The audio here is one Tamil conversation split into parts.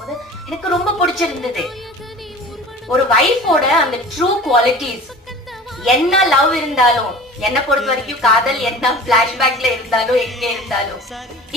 போது எனக்கு ரொம்ப பிடிச்சிருந்தது. ஒரு வைஃபோட அந்த ட்ரூ குவாலிட்டிஸ், என்ன லவ் இருந்தாலும், என்ன பொறுத்த வரைக்கும் காதல் என்ன பிளாஷ்பேக்ல இருந்தாலும் எங்க இருந்தாலும்,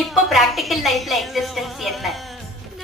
இப்ப பிராக்டிக்கல் லைஃப்ல எக்ஸிஸ்டன்ஸ் என்ன,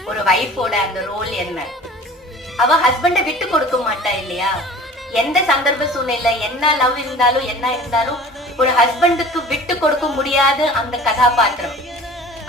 ஒரு வைஃபோட அந்த ரோல் என்ன, அவ ஹஸ்பண்ட விட்டு கொடுக்க மாட்டா இல்லையா? எந்த சந்தர்ப்ப சூழ்நிலை என்ன லவ் இருந்தாலும் என்ன இருந்தாலும் ஒரு ஹஸ்பண்டுக்கு விட்டு கொடுக்க முடியாத அந்த கதாபாத்திரம்,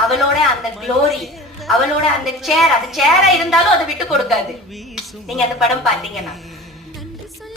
அவளோட அந்த க்ளோரி, அவளோட அந்த சேர், அது சேரா இருந்தாலும் அதை விட்டு கொடுக்காது. நீங்க அந்த படம் பாத்தீங்கன்னா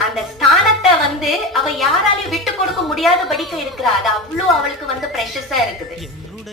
அந்த ஸ்தானத்தை அவ யாராலையும் விட்டு கொடுக்க முடியாதபடிக்கு இருக்கிறா. அது அவ்வளவு அவளுக்கு பிரஷஸா இருக்குது.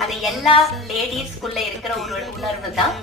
அது எல்லா லேடிஸ்குள்ள இருக்கிற ஒரு உணர்வு தான்.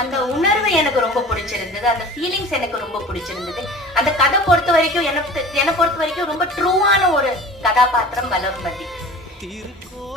அந்த உணர்வு எனக்கு ரொம்ப பிடிச்சிருந்தது. அந்த ஃபீலிங்ஸ் எனக்கு ரொம்ப பிடிச்சிருந்தது. அந்த கதை பொறுத்த வரைக்கும் என்னை பொறுத்த வரைக்கும் ரொம்ப ட்ரூவான ஒரு கதாபாத்திரம் வளர்மதி.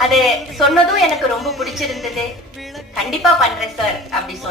அது சொன்னதும் எனக்கு ரொம்ப பிடிச்சிருந்தது. கண்டிப்பா பண்றேன் சார் அப்படி சொன்ன